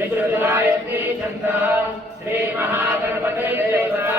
यजुर्गायत्री छंद श्री महागणपतये देवता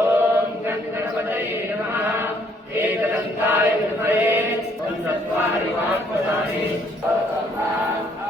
ओम गणपतये नमः एकदंताय विद्महे चत्वारि वाक्पदानि अवतारम्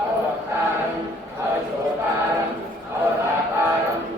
अशोकारम् अवताकारम्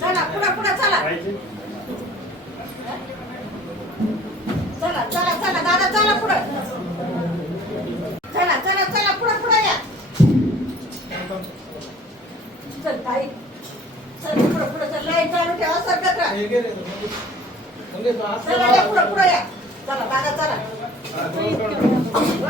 चला पुढे पुढे चला चला चला चला दादा चला पुढे चला चला चला पुढे पुढे या चल ताई चल पुढे पुढे चल लाईन चालू ठेवा सरकत राहा चला या पुढे पुढे या चला दादा चला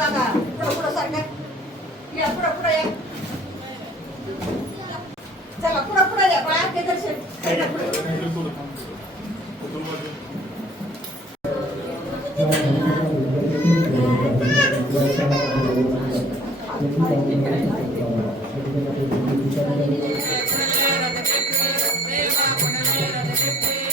दादा पुढे पुढे सरकत या पुढे पुढे या चला पुढे पुढे या बाळा दर्शन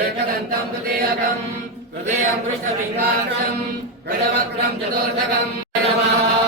एकदन्तं तृतीयकं तृतीयं कृष्णलिङ्गाक्षं गजवक्त्रं चतुर्थकं नमः